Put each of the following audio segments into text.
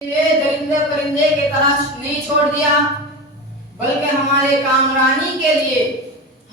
یہ درندے پرندے کے طرح نہیں چھوڑ دیا، بلکہ ہمارے کامرانی کے لیے،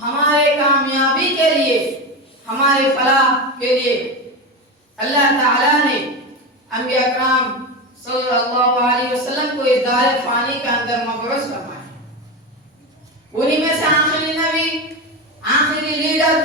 ہمارے کامیابی کے لیے، ہمارے فلاح کے لیے اللہ تعالیٰ نے انبیاء اکرام صلی اللہ علیہ وسلم کو اس دار فانی کے اندر مبعوث فرمایا۔ انہی میں سے آخری نبی، آخری لیڈر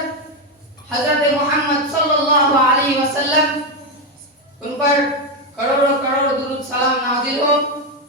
حضرت محمد صلی اللہ علیہ وسلم، ان پر کروڑوں کروڑ درود سلام نازل ہو۔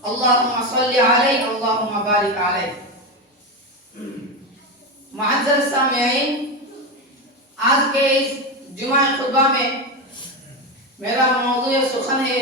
اللہم صلی علیہ، اللہم بارک علیہ۔ معزز سامعین، آج کے اس جمعہ خطبہ میں میرا موضوع سخن ہے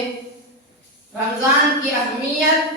رمضان کی اہمیت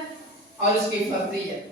اور اس کی فرضیت۔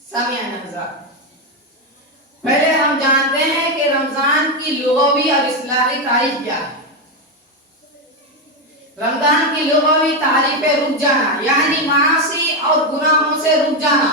سامعین حضرات، پہلے ہم جانتے ہیں کہ رمضان کی لغوی اور اصطلاحی تعریف کیا ہے۔ رمضان کی لغوی تعریف ہے رک جانا، یعنی معاصی اور گناہوں سے رک جانا،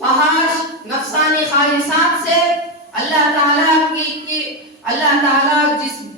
فحش نفسانی خواہشات سے اللہ تعالیٰ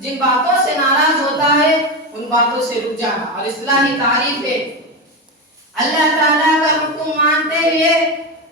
جن باتوں سے ناراض ہوتا ہے ان باتوں سے رک جانا۔ اور اصطلاحی تعریف ہے اللہ تعالیٰ کا حکم مانتے ہوئے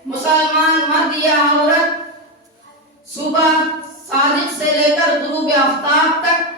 مسلمان مرد یا عورت صبح صادق سے لے کر غروب آفتاب تک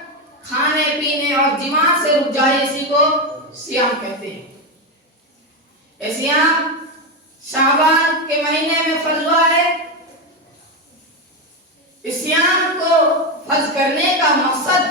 کھانے پینے اور جماع سے رک جائے، اسی کو صیام کہتے ہیں۔ یہ صیام شعبان کے مہینے میں فرض ہوا ہے۔ اس صیام کو فرض کرنے کا مقصد،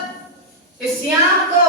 اس صیام کو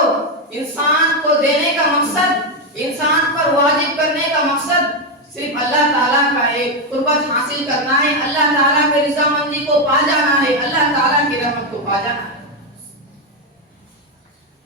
انسان کو دینے کا مقصد، انسان پر واجب کرنے کا مقصد صرف اللہ تعالیٰ کا ایک قربت حاصل کرنا ہے، اللہ تعالیٰ کی رضامندی کو پا جانا ہے، اللہ تعالیٰ کی رحمت کو پا جانا ہے۔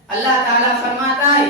اللہ تعالیٰ فرماتا ہے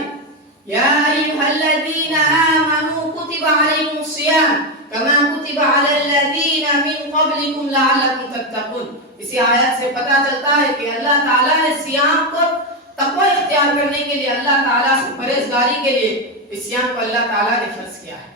یا ایھا الذین آمنوا کتب علیکم الصیام کما کتب علی الذین من قبلکم لعلکم تتقون۔ اسی آیت سے پتہ چلتا ہے کہ اللہ تعالیٰ نے صیام کو تقوی اختیار کرنے کے لیے، اللہ تعالیٰ سے پرہیزگاری کے لیے اس صیام کو اللہ تعالیٰ نے فرض کیا ہے۔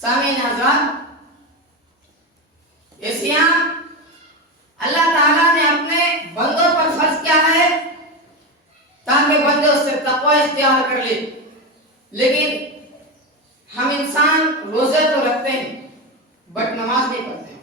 سامعین حضرات، یہ صیام اللہ تعالیٰ نے اپنے بندوں پر فرض کیا ہے تاکہ بندے اس سے تقوی اختیار کر لے۔ لیکن ہم انسان روزے تو رکھتے ہیں بٹ نماز نہیں پڑھتے ہیں۔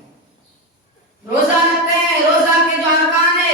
روزہ رکھتے ہیں، روزہ کے جو ارکان ہے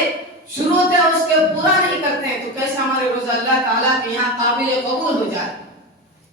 شروط ہے اس کے پورا نہیں کرتے ہیں، تو کیسے ہمارے روزہ اللہ تعالیٰ کے یہاں قابل قبول ہو جائے؟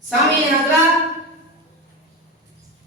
سامعین حضرات،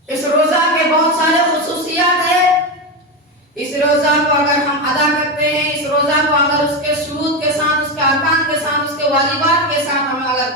اس روزہ کے بہت سارے خصوصیات ہیں۔ اس روزہ کو اگر ہم ادا کرتے ہیں، اس روزہ کو اگر اس کے شروط کے ساتھ، اس کے ارکان کے ساتھ، اس کے واجبات کے ساتھ ہم اگر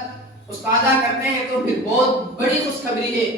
اس کو ادا کرتے ہیں تو پھر بہت بڑی خوشخبری ہے۔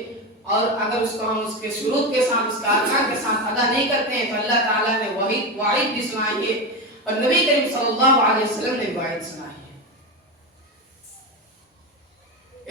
اور اگر اس کو ہم اس کے شروط کے ساتھ، اس کے ارکان کے ساتھ ادا نہیں کرتے ہیں تو اللہ تعالیٰ نے وعید بھی سنائی ہے اور نبی کریم صلی اللہ علیہ وسلم نے وعید سنائی ہے۔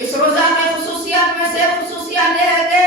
اس روزہ کے خصوصیات میں سے خصوصیات یہ ہے کہ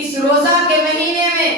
اس روزہ کے مہینے میں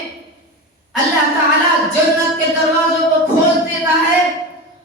اللہ تعالیٰ جنت کے دروازوں کو کھول دیتا ہے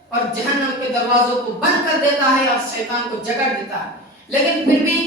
اور جہنم کے دروازوں کو بند کر دیتا ہے اور شیطان کو جکڑ دیتا ہے۔ لیکن پھر بھی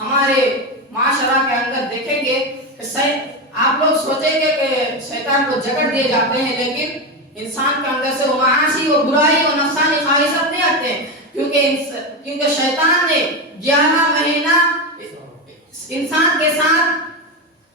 ہمارے معاشرہ کے اندر دیکھیں گے کہ آپ لوگ سوچیں گے کہ شیطان کو جکڑ دیے جاتے ہیں، لیکن انسان کے اندر سے وہ معاشی، وہ برائی، وہ نفسانی خواہشات نہیں آتے ہیں، کیونکہ شیطان نے 11 مہینہ انسان کے ساتھ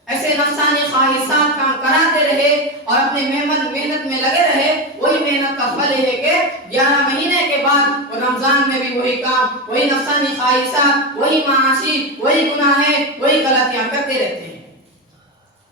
ایسے نفسانی خواہشات کام کراتے رہے اور اپنے محنت میں لگے رہے۔ وہی محنت کا پھل ہے کہ 11 مہینے کے بعد رمضان میں بھی وہی کام، وہی نفسانی خواہشات، وہی معاشی، وہی گناہیں، وہی غلطیاں کرتے رہتے ہیں۔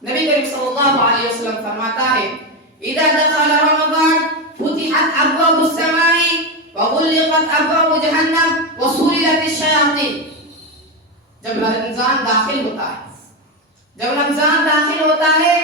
نبی کریم صلی اللہ علیہ وسلم فرماتا ہے اذا دخل رمضان فتحت ابواب السماء وغلقت ابواب جہنم وسلسلت الشیاطین۔ جب رمضان داخل ہوتا ہے، جب رمضان داخل ہوتا ہے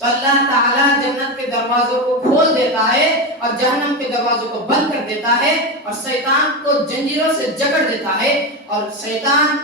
تو اللہ تعالیٰ جنت کے دروازوں کو کھول دیتا ہے اور جہنم کے دروازوں کو بند کر دیتا ہے اور شیطان کو زنجیروں سے جکڑ دیتا ہے اور شیطان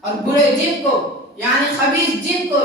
اور برے جن کو، یعنی خبیث جن کو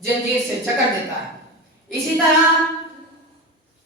زنجیر سے جکڑ دیتا ہے۔ اسی طرح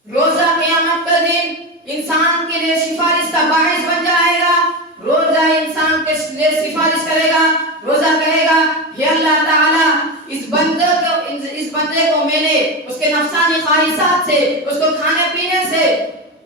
روزہ قیامت کا دن انسان کے لیے سفارش کا باعث بن جائے گا۔ روزہ انسان کے لیے سفارش کرے گا، روزہ کہے گا کہ اللہ تعالیٰ اس بندے کو میں نے اس کے نفسانی خواہشات سے، اس کو کھانے پینے سے،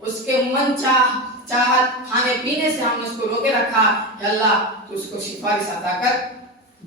اس کے من چاہ چاہت کھانے پینے سے ہم نے اس کو روکے رکھا، یا اللہ تو اس کو شفا عطا کر۔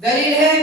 دلیل ہے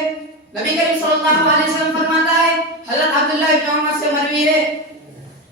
نبی کریم صلی اللہ علیہ وسلم فرماتا ہے، حضرت عبداللہ ابن عمر سے مروی ہے،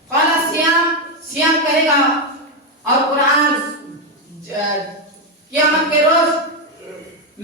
قال سیام کہے گا، اور قرآن قیامت کے روز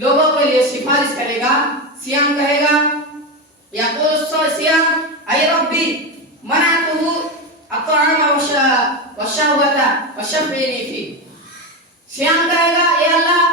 لوگوں کے لیے سفارش کرے گا، سیام کہے گا، یقول سیام اے ربی منعته الطعام والشهوة وشفعني فيه، سیام کہے گا اے اللہ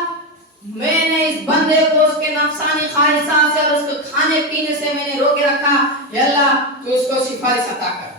میں نے اس بندے کو اس کے نفسانی خواہشات سے اور اس کو کھانے پینے سے میں نے روکے رکھا، اے اللہ تو اس کو سفارش عطا کر۔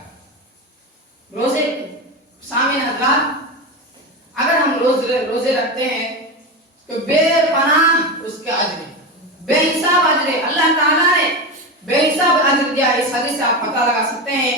روزے سامعین حضرات، اگر ہم روزے رکھتے ہیں تو بے پناہ اس کے اجر، بے حساب اجر اللہ تعالیٰ نے بے حساب اجر دیا۔ اس حدیث سے آپ پتہ لگا سکتے ہیں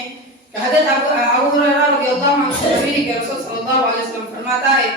کہ حضرت ابو ہریرہ رضی اللہ عنہ سے نبی کے رسول صلی اللہ علیہ وسلم فرماتا ہے،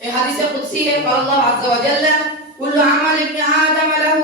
یہ حدیث قدسی ہے، قال اللہ عز وجل كل عمل ابن آدم له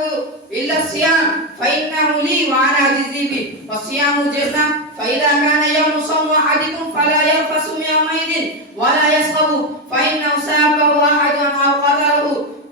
إلا الصيام فإنه لي وأنا أجزي به والصيام جنة فإذا كان يوم صوم أحدكم فلا يرفث يومئذ ولا يسخب فإنه سابه أحد أو قتله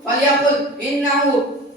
فليقل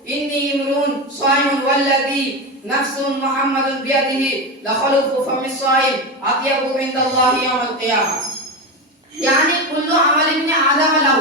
إني امرؤ صائم والذي نفس محمد بيده لخلق فم الصائم أطيب عند الله يوم القيامة، یعنی کل عمل ابن آدم له،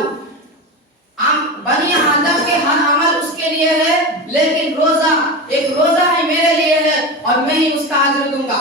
بنی آدم کے ہر عمل اس کے لیے ہے، لیکن روزہ ایک روزہ ہے میرے لیے ہے اور میں ہی اس کا اجر دوں گا،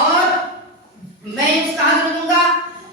اور میں اس کا اجر دوں گا۔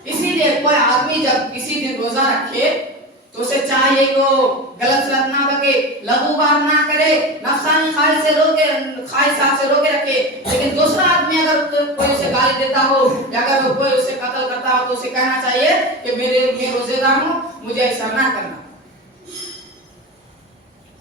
اسی لیے کوئی آدمی جب کسی دن روزہ رکھے تو اسے چاہیے کہ وہ غلط سلط نہ بکے، لغو بات نہ کرے، نفسانی خواہشات سے روکے رکھے، لیکن دوسرا آدمی اگر کوئی اسے گالی دیتا ہو یا اگر کوئی اسے قتل کرتا ہو تو اسے کہنا چاہیے کہ میں روزے دار ہوں، مجھے ایسا نہ کرنا۔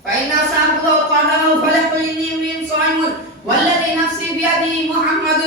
فَإِنَّ أَصْحَابَهُ قَالُوا فَلَيَقُلْ إِنِّي امْرُؤٌ صَائِمٌ وَالَّذِي نَفْسِي بِيَدِهِ مُحَمَّدٌ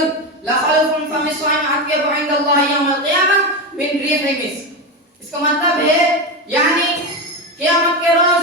لَخَلُقٌ فَمِ الصَّائِمِ أَطْيَبُ عِندَ اللَّهِ يَوْمَ الْقِيَامَةِ مِنْ رِيحِ الْمِسْكِ۔ اس کا مطلب ہے یعنی قیامت کے روز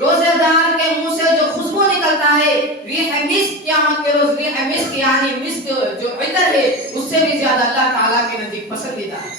روزے دار کے منہ سے جو خوشبو نکلتا ہے، ریح مسک، قیامت کے روز ریح مسک یعنی مسک جو عطر ہے اس سے بھی زیادہ اللہ تعالیٰ کے نزدیک پسندیدہ ہے۔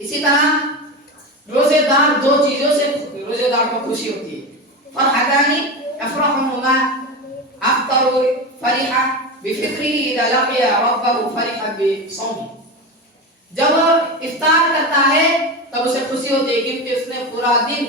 اسی طرح روزے دار دو چیزوں سے روزے دار کو خوشی ہوتی ہے، فرحتان افرحهما افطر فرح بفطره اذا لقي ربه فرح بصومه، جب افطار کرتا ہے تب اسے خوشی ہوتی ہے کہ اس نے پورا دن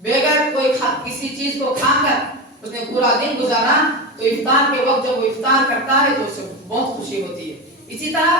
بغیر کوئی کسی چیز کو کھا کر اس نے پورا دن گزارا، تو افطار کے وقت جب وہ افطار کرتا ہے تو اسے بہت خوشی ہوتی ہے۔ اسی طرح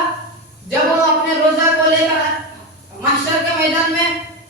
جب وہ اپنے روزہ کو لے کر محشر کے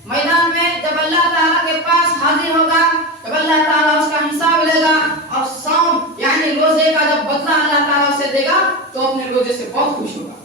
میدان میں جب اللہ تعالیٰ کے پاس حاضر ہوگا، جب اللہ تعالیٰ اس کا حساب لے گا اور صوم یعنی روزے کا جب بدلہ اللہ تعالیٰ اسے دے گا تو اپنے روزے سے بہت خوش ہوگا۔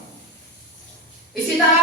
اسی طرح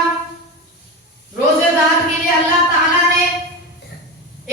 روزے دار کے لیے اللہ تعالیٰ نے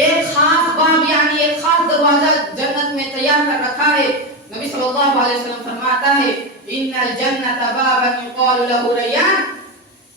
ایک خاص باب یعنی ایک خاص دروازہ جنت میں تیار کر رکھا ہے۔ نبی صلی اللہ علیہ وسلم فرماتا ہے ان الجنت بابا یقال له ریان،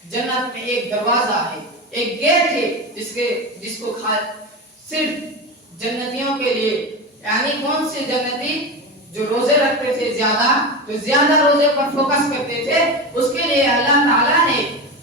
جنت میں ایک دروازہ ہے، ایک گیٹ ہے جس کو صرف جنتیوں کے لیے، یعنی کون سے جنتی جو روزے رکھتے تھے جو زیادہ روزے پر فوکس کرتے تھے، اس کے لیے اللہ تعالیٰ نے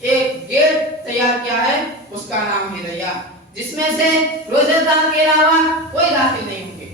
ایک گیٹ تیار کیا ہے، اس کا نام ہے ریان، جس میں سے روزے دار کے علاوہ کوئی داخل نہیں ہوں گے۔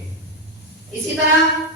اسی طرح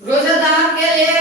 روزے دار کے لیے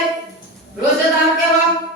روزے دار کے وقت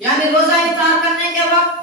یعنی روزہ افطار کرنے کے وقت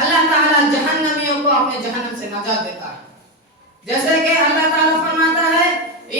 اللہ تعالیٰ جہنمیوں کو اپنے جہنم سے نجات دیتا ہے، جیسے کہ اللہ تعالیٰ فرماتا ہے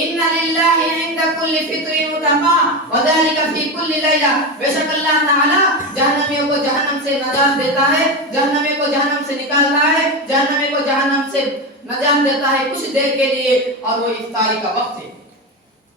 ان للہ عند کل فطر متقا وذلك فی کل لیلہ، بے شک اللہ تعالیٰ جہنمیوں کو جہنم سے نجات دیتا ہے، جہنمیوں کو جہنم سے نکالتا ہے، جہنمیوں کو جہنم سے نجات دیتا ہے کچھ دیر کے لیے، اور وہ افطاری کا وقت ہے۔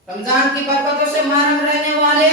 رمضان کی برکتوں سے محروم رہنے والے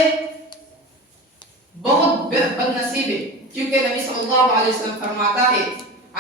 بہت بد نصیب ہے، کیونکہ نبی صلی اللہ علیہ وسلم فرماتا ہے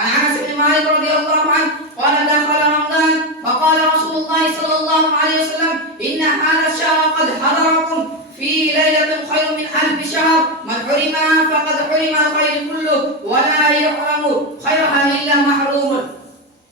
عن انس بن مالک رضی اللہ عنہ قال دخل رمضان فقال رسول الله صلى الله عليه وسلم ان هذا الشهر قد حضركم في ليلة خير من 1000 شهر من حرمها فقد حرم الخير كله ولا يحرم خيرها الا محروم۔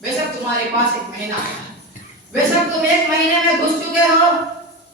بے شک تمہارے پاس ایک مہینہ ہے بے شک تم ایک مہینے میں گھس چکے ہو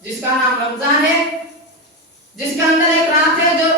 جس کا نام رمضان ہے، جس کے اندر ایک رات ہے جو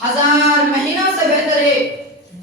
1000 مہینوں سے بہتر ہے،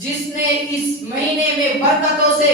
جس نے اس مہینے میں برکتوں سے،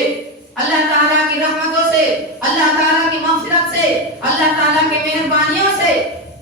اللہ تعالیٰ کی رحمتوں سے، اللہ تعالیٰ کی مغفرت سے، اللہ تعالیٰ کی مہربانیوں سے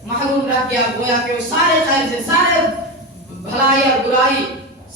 محروم رکھ دیا، گویا کہ وہ سارے خیر سے، سارے بھلائی اور برائی،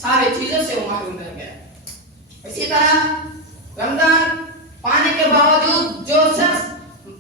سارے چیزوں سے وہ محروم رہ گیا۔ اسی طرح رمضان پانے کے باوجود جو شخص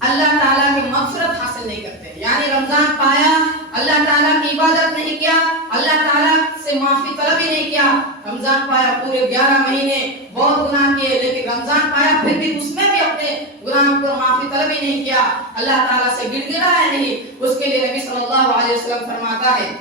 اللہ تعالیٰ کی مغفرت حاصل نہیں کرتے، یعنی رمضان پایا، اللہ تعالیٰ کی عبادت نہیں کیا، اللہ تعالیٰ سے معافی طلب ہی نہیں کیا، رمضان پایا پورے 11 مہینے بہت گناہ کیے، لیکن رمضان پایا پھر بھی اس میں بھی اپنے گناہوں کو معافی طلب ہی نہیں کیا، اللہ تعالیٰ سے گڑ گڑایا نہیں، اس کے لیے نبی صلی اللہ علیہ وسلم فرماتا ہے،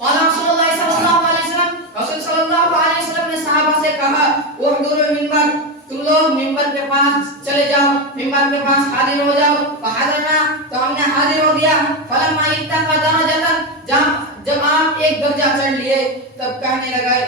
قال رسول اللہ صلی اللہ علیہ وسلم، رسول صلی اللہ علیہ وسلم نے صحابہ سے کہا، احضروا المنبر، تم لوگ منبر کے پاس چلے جاؤ، منبر کے پاس حاضر ہو جاؤ، فحضرنا، تو ہم نے حاضر ہو گیا، فلما ارتقى درجة، جب آپ ایک درجہ چڑھ لیے تب کہنے لگے،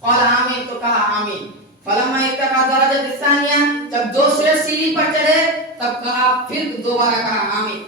قال آمین، تو کہا آمین، فلما ارتقى درجة الثانية، جب دوسرے سیڑھی پر چڑھے تب کہا، پھر دوبارہ کہا آمین،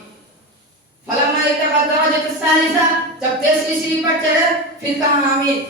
فلما ارتقى درجة الثالثة، جب تیسری سیڑھی پر چڑھے پھر کہا آمین،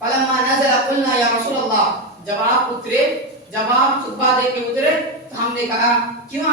فلما نزل قلنا یا رسول اللہ، جب آپ اترے، جب آپ خطبہ دے کے اترے تو ہم نے کہا، کیوں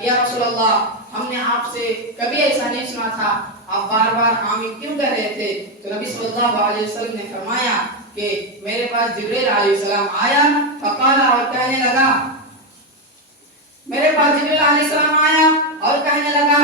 یا رسول اللہ، ہم نے آپ سے کبھی ایسا نہیں سنا تھا، آپ بار بار آمین کیوں کہہ رہے تھے؟ تو نبی صلی اللہ علیہ وسلم نے فرمایا کہ میرے پاس جبریل علیہ السلام آیا، فقال، اور کہنے لگا، میرے پاس جبریل علیہ السلام آیا اور کہنے لگا،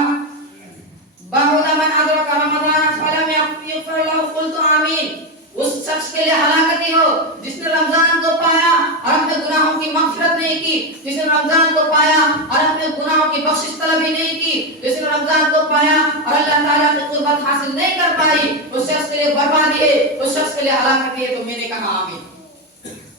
بعد من ادرک رمضان فلم یغفر له قلت آمین، اس شخص کے لیے ہلاکتی ہو جس نے رمضان کو پایا اور اپنے گناہوں کی مغفرت نہیں کی، جس نے رمضان کو پایا اور اپنے گناہوں کی بخشش طلب ہی نہیں کی، جس نے رمضان کو پایا اور اللہ تعالیٰ کی قربت حاصل نہیں کر پائی، اس شخص کے لیے بربادی ہے، اس شخص کے لیے ہلاکتی ہے۔ تو میں نے کہا آمین۔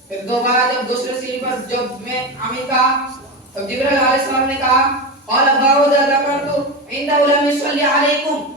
پھر دوبارہ جب دوسرے سیڑھی پر جب میں آمین کہا تو جبرائیل علیہ السلام نے کہا، قال بعد ذکرت عنده لم يصلي عليكم،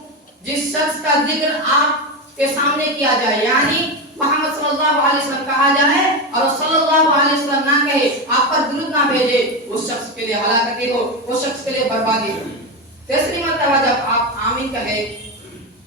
جس شخص کا ذکر آپ کے سامنے کیا جائے، یعنی محمد صلی اللہ علیہ وسلم کہا جائے اور صلی اللہ علیہ وسلم نہ کہے، آپ پر درود نہ بھیجے، اس شخص کے لیے ہلاکتی ہو، اس شخص کے لیے بربادی ہو۔ تیسری مرتبہ جب آپ آمین کہے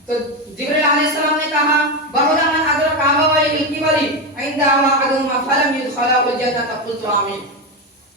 تو جبرائیل علیہ السلام نے کہا، بعد من ادرک ابویہ الکبر عند احدهما فلم يدخلوا الجنة قلت آمین،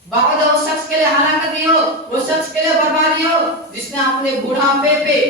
بعد اس شخص کے لیے ہلاکتی ہو، اس شخص کے لیے بربادی ہو جس نے اپنے بڑھاپے پہ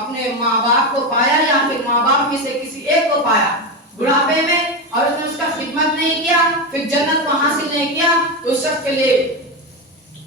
اپنے ماں باپ کو پایا یا پھر ماں باپ میں سے کسی ایک کو پایا بڑھاپے میں اور اس نے اس کا خدمت نہیں کیا، پھر جنت کو حاصل نہیں کیا، تو اس شخص کے لیے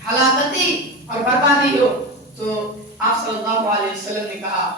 ہلاکتی اور بربادی ہو۔ تو آپ صلی اللہ علیہ وسلم نے کہا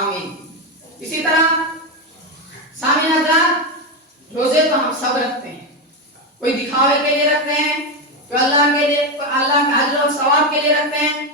آمین۔ اسی طرح سامعین حضرات، روزے تو ہم سب رکھتے ہیں، کوئی دکھاوے کے لیے رکھتے ہیں، کوئی اللہ کے لیے، کوئی اللہ کے اجر و ثواب کے لیے رکھتے ہیں،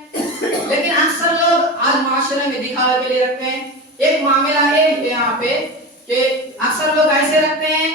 لیکن اکثر لوگ آج معاشرے میں دکھاوے کے لیے رکھتے ہیں۔ ایک معاملہ ہے یہاں پہ کہ اکثر لوگ ایسے رکھتے ہیں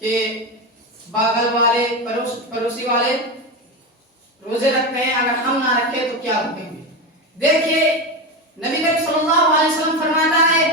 کہ بغل والے، پڑوسی والے روزے رکھتے ہیں، اگر ہم نہ رکھیں تو کیا رکھیں گے؟ دیکھیے نبی کریم صلی اللہ علیہ وسلم فرماتا ہے،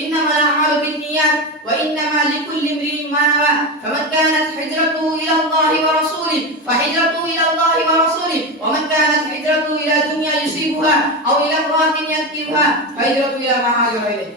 انما الاعمال بالنیات وانما لكل امرئ ما نوى فمن كانت هجرته الى الله ورسوله فهجرته الى الله ورسوله ومن كانت هجرته الى دنيا يصيبها او الى امرأة ينكحها فهجرته الى ما هاجر اليه،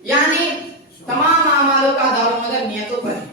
یعنی تمام اعمالوں کا دار و مدار نیتوں پر ہے۔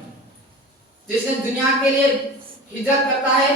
جس نے دنیا کے لیے ہجرت کرتا ہے،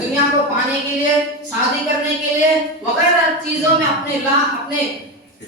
دنیا کو پانے کے لیے، شادی کرنے کے لیے وغیرہ چیزوں میں اپنے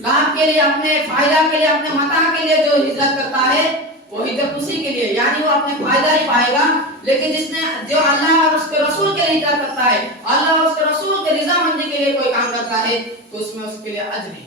لاکھ کے لیے، اپنے فائدہ کے لیے، اپنے متاع کے لیے جو ہجرت کرتا ہے وہ ہجرت اسی کے لیے، یعنی وہ اپنے فائدہ ہی پائے گا۔ لیکن جس نے جو اللہ اور اس کے رسول کے لیے ہجرت کرتا ہے، اللہ اور اس کے رسول کے رضا مندی کے لیے کوئی کام کرتا ہے تو اس میں اس کے لیے اجر ہے۔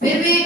پھر بھی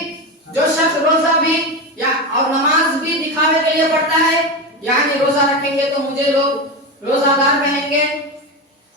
جو شخص روزہ بھی اور نماز بھی دکھاوے کے لیے پڑھتا ہے، یعنی روزہ رکھیں گے تو مجھے لوگ روزہ دار کہیں گے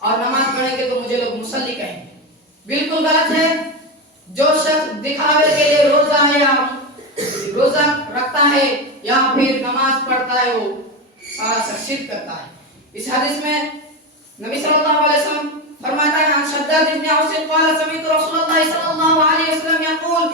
اور نماز پڑھیں گے تو مجھے لوگ مصلی کہیں گے، بالکل غلط ہے۔ جو شخص دکھاوے کے لیے روزہ ہے یا روزہ رکھتا ہے یا پھر نماز پڑھتا ہے وہ سارا شرک کرتا ہے۔ اس حدیث میں نبی صلی اللہ علیہ وسلم فرماتا ہے، عن شداد بن اوس قال سمعت رسول اللہ صلی اللہ علیہ وسلم يقول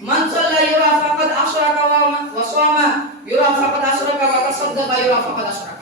من صلى يرى فقد اشرك وصام يرى فقد اشرك وتصدق يرى فقد اشرك،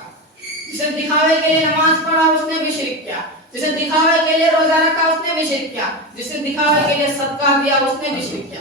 جس نے دکھاوے کے لیے نماز پڑھا اس نے بھی شرک کیا، جس نے دکھاوے کے لیے روزہ رکھا اس نے بھی شرک کیا، جس نے دکھاوے کے لیے صدقہ دیا اس نے بھی شرک کیا۔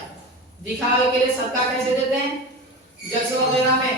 دکھاوے کے لیے صدقہ کیسے دیتے ہیں؟ جلسے وغیرہ میں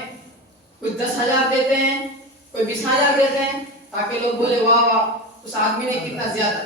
کوئی 10,000 دیتے ہیں، کوئی 20,000 دیتے ہیں تاکہ لوگ بولے واہ واہ اس آدمی نے کتنا زیادہ۔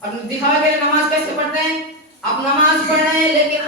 اور دکھاوے کے لیے نماز کیسے پڑھتے ہیں؟ آپ نماز پڑھ رہے ہیں لیکن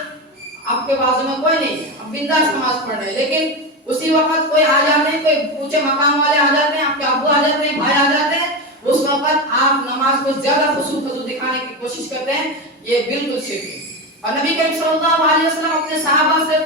آپ کے بازو میں کوئی نہیں ہے، آپ بنداس نماز پڑھ رہے ہیں، لیکن اسی وقت کوئی آ جاتے ہیں، کوئی اونچے مقام والے آ جاتے ہیں، آپ کے ابو آ جاتے ہیں، بھائی آ جاتے ہیں، اس وقت آپ نماز کو زیادہ خشوع خضوع دکھانے کی کوشش کرتے ہیں، یہ بالکل شرک ہے۔ اور نبی کریم صلی اللہ علیہ وسلم اپنے صحابہ سے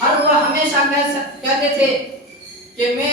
ہر وقت ہمیشہ کہتے تھے کہ میں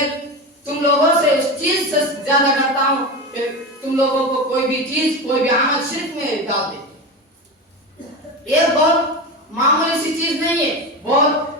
تم لوگوں سے اس چیز سے زیادہ ڈرتا ہوں کہ تم لوگوں کو کوئی بھی چیز، کوئی بھی عمل شرک میں ڈال دے۔ یہ بہت معمولی سی چیز نہیں ہے، بہت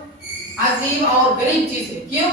عظیم اور غریب چیز ہے۔ کیوں؟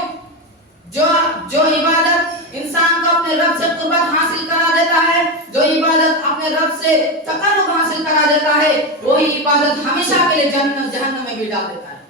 جو عبادت انسان کو اپنے رب سے قربت حاصل کرا دیتا ہے، جو عبادت اپنے رب سے تقرب حاصل کرا دیتا ہے، وہی عبادت ہمیشہ کے لیے جہنم میں بھی ڈال دیتا ہے۔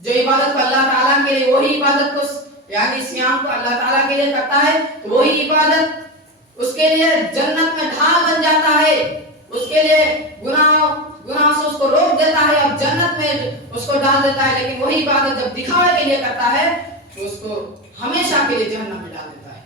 جو عبادت کو اللہ تعالیٰ کے لیے، وہی عبادت کو یعنی صیام کو اللہ تعالیٰ کے لیے کرتا ہے، وہی عبادت اس کے لیے جنت میں ڈھال بن جاتا ہے، اس کے لیے گناہ سے اس کو روک دیتا ہے اور جنت میں اس کو ڈال دیتا ہے۔ لیکن وہی عبادت جب دکھاوے کے لیے کرتا ہے تو اس کو ہمیشہ کے لیے جہنم میں ڈال دیتا ہے۔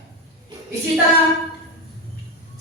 اسی طرح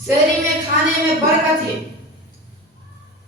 سحری میں کھانے میں برکت ہے۔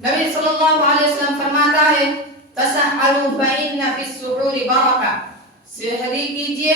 نبی صلی اللہ علیہ وسلم فرماتا ہے تسحروا فإن في السحور برکہ، سحری کیجئے،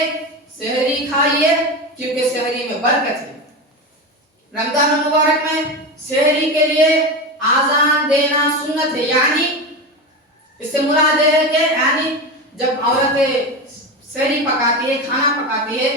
سحری کھائیے کیونکہ سحری میں برکت ہے۔ رمضان المبارک میں سحری کے لیے آذان دینا سنت ہے، یعنی اس سے مراد ہے کہ یعنی جب عورتیں سحری پکاتی ہے، کھانا پکاتی ہے،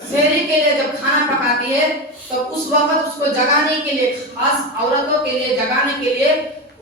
سحری کے لیے جب کھانا پکاتی ہے تو اس وقت اس کو جگانے کے لیے، خاص عورتوں کے لیے جگانے کے لیے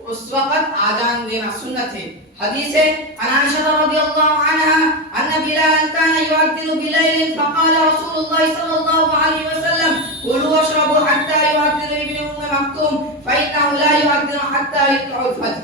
اس وقت آذان دینا سنت ہے۔ حدیث ہے عائشہ رضی اللہ عنہا ان بلال كان يؤذن بليل فقال رسول الله صلى الله عليه وسلم كلوا واشربوا حتى يؤذن ابن مكتوم فإنه لا يؤذن حتى يطلع الفجر۔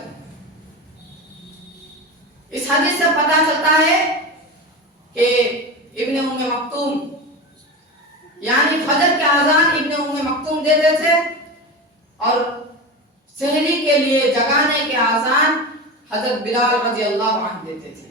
اس حدیث سے پتہ چلتا ہے کہ ابن مکتوم یعنی فجر کے اذان ابن مکتوم دیتے تھے اور سحری کے لیے جگانے کے اذان حضرت بلال رضی اللہ عنہ دیتے تھے۔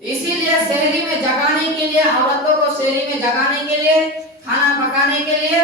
اسی لیے سحری میں جگانے کے لیے، عورتوں کو سحری میں جگانے کے لیے، کھانا پکانے کے لیے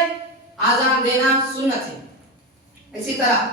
اذان دینا سنت ہے۔ اسی طرح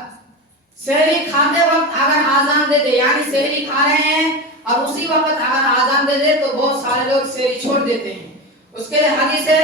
سحری کھاتے وقت اگر اذان دے دے، یعنی سحری کھا رہے ہیں اور اسی وقت اگر اذان دے دے تو بہت سارے لوگ سحری چھوڑ دیتے ہیں۔ اس کے لیے حدیث ہے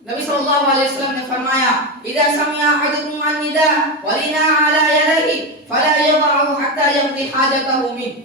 نبی صلی اللہ علیہ وسلم نے فرمایا اذا سمع احدكم النداء ولنا على يده فلا يضعه حتى يقضي حاجته منه۔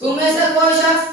تم میں سے کوئی شخص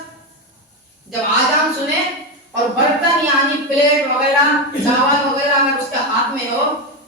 جب آذان سنے اور برتن یعنی پلیٹ وغیرہ، چاول وغیرہ اگر اس کے ہاتھ میں ہو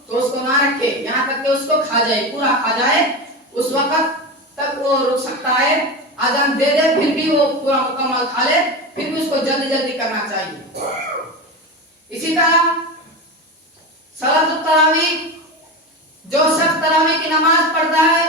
تو اس کو نہ رکھے یہاں تک کہ اس کو کھا جائے، پورا کھا جائے، اس وقت تک وہ رک سکتا ہے۔ آذان دے دے پھر بھی وہ پورا مکمل کھا لے، پھر بھی اس کو جلدی جلدی کرنا چاہیے۔ اسی طرح صلاۃ التراویح، جو شخص تراویح کی نماز پڑھتا ہے،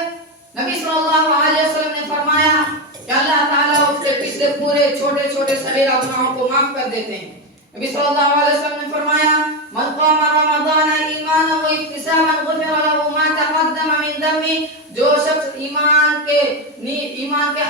نبی صلی اللہ علیہ وسلم نے فرمایا کہ اللہ تعالیٰ اس کے پچھلے پورے چھوٹے چھوٹے صغیرہ گناہوں کو معاف کر دیتے ہیں۔ نبی صلی اللہ علیہ وسلم نے فرمایا من قام رمضان ایمانا واحتسابا غفر له ما تقدم من ذنبه، جو شخص ایمان کے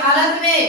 حالت میں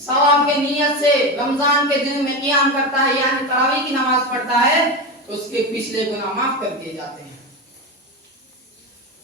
ثواب کے نیت سے رمضان کے دن میں قیام کرتا ہے یعنی تراویح کی نماز پڑھتا ہے تو اس کے پچھلے گناہ معاف کر دیے جاتے ہیں۔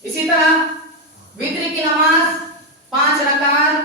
اسی طرح وتر کی نماز 5 رکعت،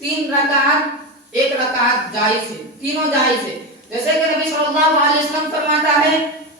3 رکعت، 1 رکعت جائز ہے، تینوں جائز ہے۔ جیسے کہ نبی صلی اللہ علیہ وسلم فرماتا ہے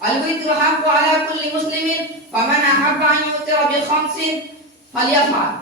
الوتر حق علی کل مسلم فمن احب ان یوتر بخمس فلیفعل۔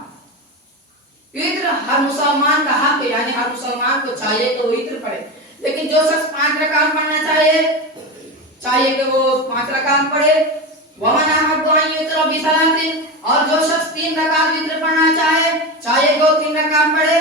وتر ہر مسلمان کا حق ہے، یعنی ہر مسلمان کو چاہیے کہ وہ وتر پڑھے، لیکن جو شخص 5 رکعت پڑھنا چاہیے کہ وہ 5 رکعت پڑھے۔ ومن احب ان یوتر بثلاث، اور جو شخص 3 رکعت وتر پڑھنا چاہیے کہ وہ 3 رکعت پڑھے۔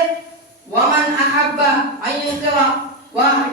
ومن احب ان یوتر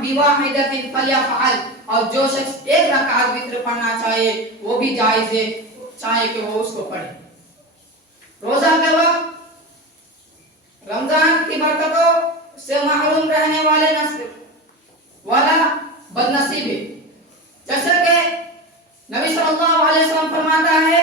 بواحدۃ فلیفعل، اور جو شخص 1 رکعت وتر پڑھنا چاہیے وہ بھی جائز ہے، چاہے کہ وہ اس کو پڑھے۔ روزہ کے وقت رمضان کی برکتوں سے محروم رہنے والے نصیب والا بدنصیب ہے۔ جیسے کہ نبی صلی اللہ علیہ وسلم فرماتا ہے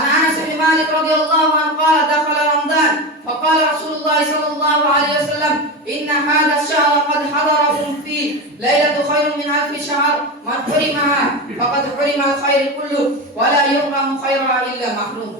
عن انس بن مالک رضی اللہ عنہ قال دخل رمضان فقال رسول الله صلى الله عليه وسلم ان هذا الشهر قد حضركم فيه ليلة خير من ألف شهر من حرمها فقد حرم الخير كله ولا يحرم خيرها الا محروم.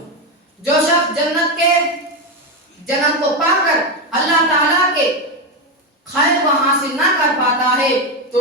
جو شخص جنت کو پا کر اللہ تعالیٰ کے خیر کو حاصل نہ کر پاتا ہے تو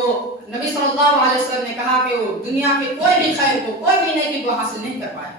نبی صلی اللہ علیہ وسلم نے کہا کہ وہ دنیا کے کوئی بھی خیر کو کوئی بھی نیکی کو حاصل نہیں کر پائے.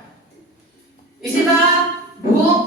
اسی طرح بھوک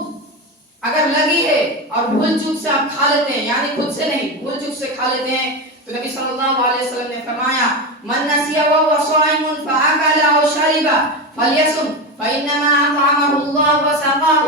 اگر لگی ہے اور بھول چوک سے آپ کھا لیتے ہیں یعنی خود سے نہیں بھول چوک سے کھا لیتے ہیں تو نبی صلی اللہ علیہ وسلم نے فرمایا من نسی وهو صائم فاكل او شرب فليصم فانما اطعمه الله وسقاه.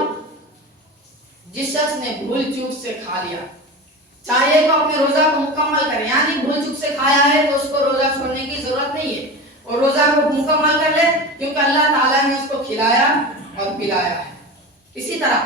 جس شخص نے بھول چوک سے کھا لیا چاہیے کہ اپنے روزہ کو مکمل کرے یعنی بھول چوک سے کھایا ہے تو اس کو روزہ چھوڑنے کی ضرورت نہیں ہے اور روزہ کو مکمل کر لے کیونکہ اللہ تعالیٰ نے اس کو کھلایا اور پلایا ہے. اسی طرح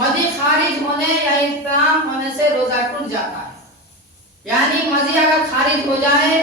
مزی خارج ہونے یا احترام ہونے سے روزہ ٹوٹ جاتا ہے یعنی مزی اگر خارج ہو جائے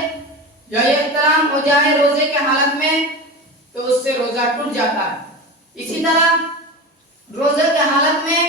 یا احترام ہو جائے روزے کے حالت میں تو اس سے روزہ ٹوٹ جاتا ہے. اسی طرح روزے کے حالت میں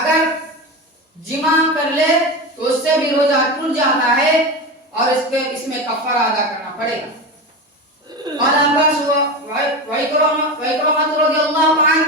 اگر جمع کر لے تو اس سے بھی روزہ ٹوٹ جاتا ہے اور اس میں کفارہ ادا کرنا پڑے گا. قال عباس وإكرمة رضی اللہ عنہ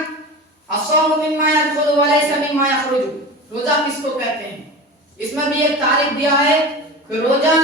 الصوم مما يدخل وليس مما يخرج. روزہ کس کو کہتے ہیں اس میں بھی ایک تعریف دیا ہے کہ روزہ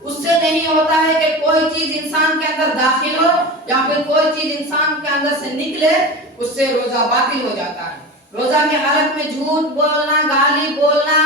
اس سے نہیں ہوتا ہے کہ کوئی چیز انسان کے اندر داخل ہو یا پھر کوئی چیز انسان کے اندر سے نکلے اس سے روزہ باطل ہو جاتا ہے. روزہ کی حالت میں جھوٹ بولنا گالی بولنا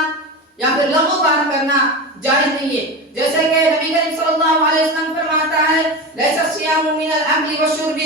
یا پھر لغو بات کرنا جائز نہیں ہے جیسے کہ نبی کریم صلی اللہ علیہ وسلم فرماتا ہے لیس الصيام من الاكل والشرب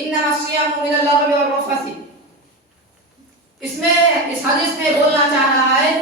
انما الصيام من اللغو والرفث. اس حدیث میں بولنا چاہ رہا ہے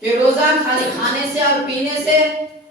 کہ روزہ خالی کھانے سے اور پینے سے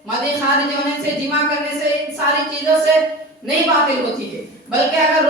مدی خارج ہونے سے جمع کرنے سے ان ساری چیزوں سے نہیں باطل ہوتی ہے بلکہ اگر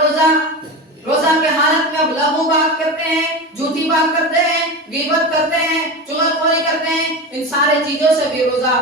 روزہ کے حالت میں اب لغو بات کرتے ہیں جھوٹی بات کرتے ہیں غیبت کرتے ہیں چغلخوری کرتے ہیں ان سارے چیزوں سے بھی روزہ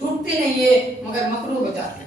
ٹوٹتی نہیں ہے مگر مکروہ ہو جاتی ہے.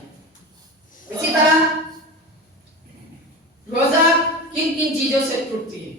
اسی طرح روزہ کن کن چیزوں سے ٹوٹتی ہے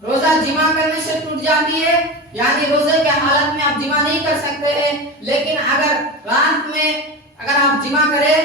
روزہ جمع کرنے سے ٹوٹ جاتی ہے یعنی روزے کے حالت میں آپ جمع نہیں کر سکتے ہیں لیکن اگر رات میں اگر آپ جمع کریں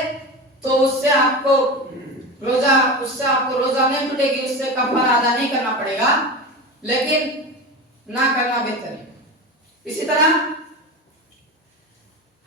تو اس سے آپ کو روزہ نہیں ٹوٹے گی اس سے کفارہ ادا نہیں کرنا پڑے گا لیکن نہ کرنا بہتر ہے. اسی طرح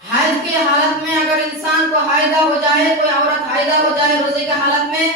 حیض کی حالت میں اگر انسان کو حائضہ ہو جائے کوئی عورت حائضہ ہو جائے روزے کی حالت میں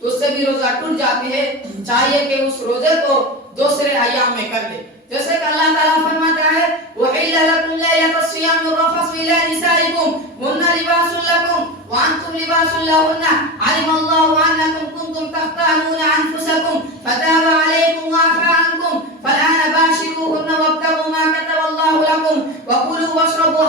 تو اس سے بھی روزہ ٹوٹ جاتی ہے. چاہیے کہ اس روزے کو دوسرے ایام میں کر لے جیسے کہ اللہ تعالیٰ فرماتا ہے وَحِلَّ لَكُمْ لَيْلَةَ الصِّيَامِ الرَّفَثُ إِلَىٰ نِسَائِكُمْ هُنَّ لِبَاسٌ لَكُمْ وَأَنْتُمْ لِبَاسٌ لَهُنَّ عَلِمَ اللَّهُ أَنَّكُمْ كُنتُمْ تَخْتَانُونَ أَنفُسَكُمْ فَتَابَ عَلَيْكُمْ وَعَفَا عَنكُمْ فَالْآنَ بَاشِرُوهُنَّ وَابْتَغُوا مَا كَتَبَ اللَّهُ لَكُمْ وَكُلُوا وَاشْرَبُوا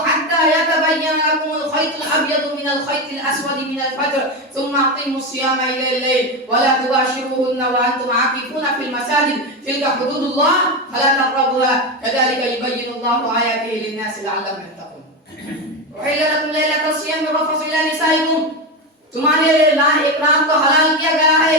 حَتَّىٰ يَتَبَيَّنَ لَكُمُ الْخَيْطُ الْأَبْيَضُ مِنَ الْخَيْطِ الْأَسْوَدِ مِنَ الْفَجْرِ ثُمَّ أَتِمُّوا الصِّيَامَ إِلَى اللَّيْلِ وَلَا تُبَاشِرُوهُنَّ وَأَنْتُمْ عَاكِفُونَ فِي الْمَسَاجِدِ تِلْكَ حُدُودُ اللَّهِ فَلَا تَقْرَبُوهَا كَذَلِكَ يُبَيِّنُ اللَّهُ آيَاتِهِ لِلنَّاسِ لَعَلَّهُمْ يَتَّقُونَ. وَحِلَّ لَكُمْ لَيْلَةَ الصِّيَامِ الرَّفَثُ إِلَىٰ نِسَائِكُمْ. تمہارے لیے ایک رات کو حلال کیا گیا ہے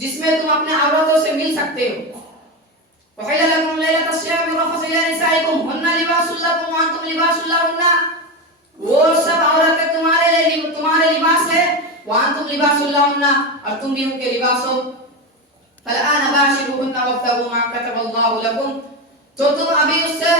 جس میں تم اپنے عورتوں سے مل سکتے ہو. وَحِلَّ لَكُمْ لَيْلَةَ الصِّيَامِ الرَّفَثُ إِلَىٰ نِسَائِكُمْ هُنَّ لِبَاسٌ لَكُمْ وَأَنْتُمْ لِبَاسٌ لَهُنَّ. وہ سب عورتیں تمہارے لباس ہے وَأَنْتُمْ لِبَاسٌ لَهُنَّ اور تم بھی ان کے لباس ہو. فَالْآنَ بَاشِرُوهُنَّ وَابْتَغُوا مَا كَتَبَ اللَّهُ لَكُمْ. تو تم ابھی اس سے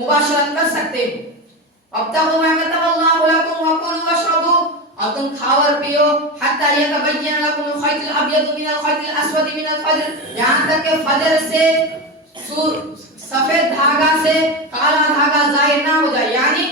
مباشرت کر سکتے ہو. وَابْتَغُوا مَا كَتَبَ اللَّهُ لَكُمْ وَكُلُوا وَاشْرَبُوا اور تم کھاؤ اور پیو حَتَّىٰ يَتَبَيَّنَ لَكُمُ الْخَيْطُ الْأَبْيَضُ مِنَ الْخَيْطِ الْأَسْوَدِ مِنَ الْفَجْرِ یہاں تک کہ فجر سے سفید دھاگا سے کالا دھاگا ظاہر نہ ہو جائے یعنی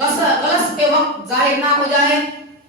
غلس کے وقت ظاہر نہ ہو جائے.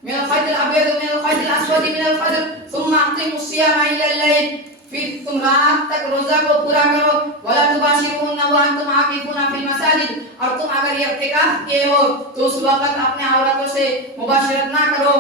من الخيط الابيض من الخيط الاسود من الفجر ثم اقيموا الصيام الى الليل. پھر تم رات تک روزہ کو پورا کرو. ولا تباشرون وانتم عاكفون في المساجد اور تم اگر یہ اعتکاف کیے ہو تو اس وقت اپنے عورتوں سے مباشرت نہ کرو.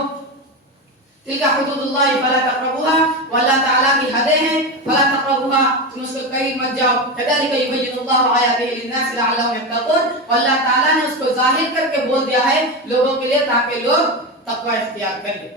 تلك حدود الله فلا تقربوها والله تعالی کی حدیں ہیں فلا تقربوها تم اس کو قریب مت جاؤ. كذلك يبين الله آياته للناس لعلهم يتقون. والله تعالی نے اس کو ظاہر کر کے بول دیا ہے لوگوں کے لیے تاکہ لوگ تقوی اختیار کر لیں.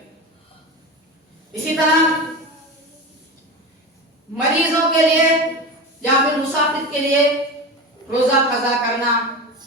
اسی طرح مریضوں کے لیے یا پھر مسافر کے لیے روزہ قضا کرنا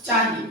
چاہیے.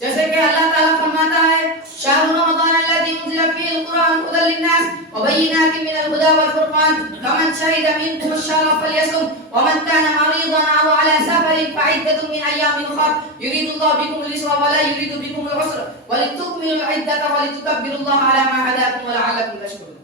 جیسے کہ اللہ تعالیٰ فرماتا ہے شہر رمضان الذي انزل فيه القرآن هدى للناس وبينات من الهدى والفرقان فمن شهد منكم الشهر فليصم ومن كان مريضا او على سفر فعدة من ايام اخر يريد الله بكم اليسر ولا يريد بكم العسر ولتكملوا العدة ولتكبروا الله على ما هداكم ولعلكم تشكرون.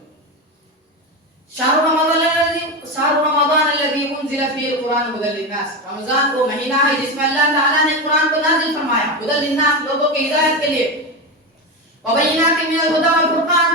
شهر رمضان الذي انزل فيه القرآن هدى للناس. رمضان وہ مہینہ ہے جس میں اللہ تعالیٰ نے قرآن کو نازل فرمایا ہدى للناس لوگوں کی ہدایت کے لیے. وبينات من الهدى والفرقان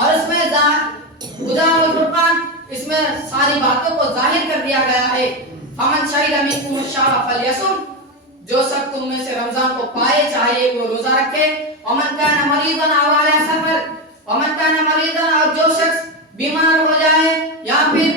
اور اس میں ہدى والفرقان اس میں ساری باتوں کو ظاہر کر دیا گیا ہے. فمن شهد منكم الشهر فليصم جو سب تم میں سے رمضان کو پائے چاہیے وہ روزہ رکھے. ومن كان مريضا او على سفر ومن كان مريضا اور جو شخص بیمار ہو جائے یا پھر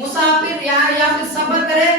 مسافر یا پھر سفر کرے.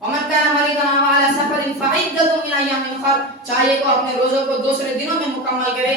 ومن كان مريضا او على سفر فعدة من ايام اخر چاہیے کو اپنے روزوں کو دوسرے دنوں میں مکمل کرے.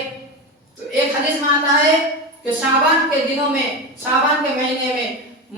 تو ایک حدیث میں آتا ہے کہ شعبان کے دنوں میں شعبان کے مہینے میں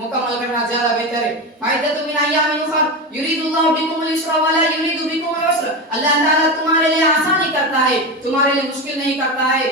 مکمل کرنا زیادہ بہتر ہے. فعدة من ايام اخر يريد الله بكم اليسر ولا يريد بكم العسر اللہ تعالیٰ تمہارے لیے آسانی کرتا ہے تمہارے لیے مشکل نہیں کرتا ہے.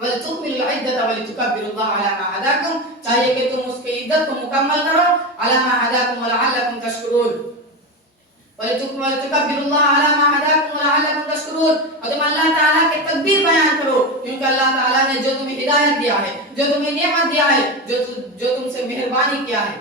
وَلْتُكْمِلُوا الْعِدَّةَ وَلِتُكَبِّرُوا اللَّهَ عَلَى مَا هَدَاكُمْ چاہیے کہ تم اس کی عدت کو مکمل کرو عَلَى مَا هَدَاكُمْ وَلَعَلَّكُمْ تَشْكُرُونَ. وَلِتُكَبِّرُوا اللَّهَ عَلَى مَا هَدَاكُمْ وَلَعَلَّكُمْ تَشْكُرُونَ اور تم اللہ تعالیٰ کے تکبیر بیان کرو کیونکہ اللہ تعالیٰ نے جو تمہیں ہدایت دیا ہے جو تمہیں نعمت دیا ہے جو تم سے مہربانی کیا ہے.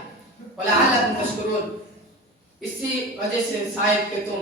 وَلَعَلَّكُمْ تَشْكُرُونَ اسی وجہ سے شاید کہ تم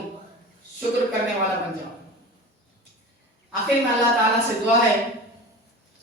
شکر کرنے والا بن جاؤ. آخر میں اللہ تعالیٰ سے دعا ہے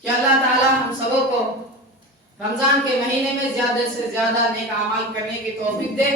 کہ اللہ تعالیٰ ہم سبوں کو رمضان کے مہینے میں زیادہ سے زیادہ نیک اعمال کرنے کی توفیق دے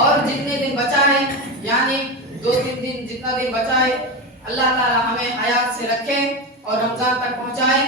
اور جتنے دن بچا ہے یعنی 2-3 دن جتنا دن بچا ہے اللہ تعالیٰ ہمیں حیات سے رکھے اور رمضان تک پہنچائے.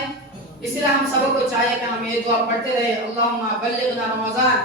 اس لیے ہم سبوں کو چاہیے کہ ہم یہ دعا پڑھتے رہے اللہم بلغنا رمضان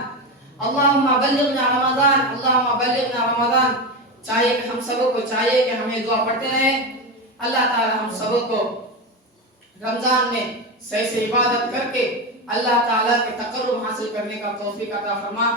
اللہم بلغنا رمضان اللہم بلغنا رمضان. چاہیے کہ ہم سبوں کو چاہیے کہ ہم یہ دعا پڑھتے رہے. اللہ تعالیٰ ہم سبوں کو رمضان میں صحیح سے عبادت کر کے اللہ تعالیٰ کے تقرب حاصل کرنے کا توفیق عطا فرما.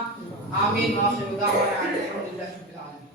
آمین. وآخر دعوانا ان الحمدللہ رب العالمین.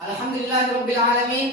الحمدللہ رب العالمین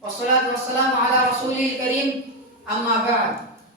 والصلاة والسلام على رسوله الكريم اما بعد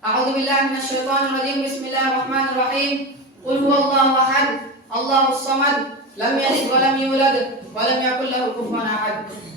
اعوذ باللہ من الشیطان الرجیم بسم اللہ الرحمن الرحیم قل هو اللہ احد اللہ الصمد لم یلد ولم یولد ولم یکن له کفوا احد.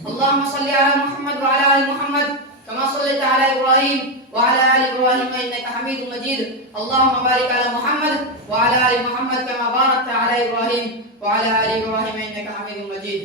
اللهم صل على محمد وعلى آل محمد كما صليت على إبراهيم وعلى آل إبراهيم إنك حميد مجيد. اللهم بارك على محمد وعلى آل محمد كما باركت على إبراهيم وعلى آل إبراهيم إنك حميد مجيد.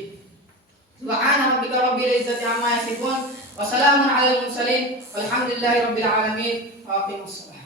سبحان ربك رب العزة عما يصفون وسلام على المرسلين والحمد لله رب العالمين. وأقيموا الصلاة.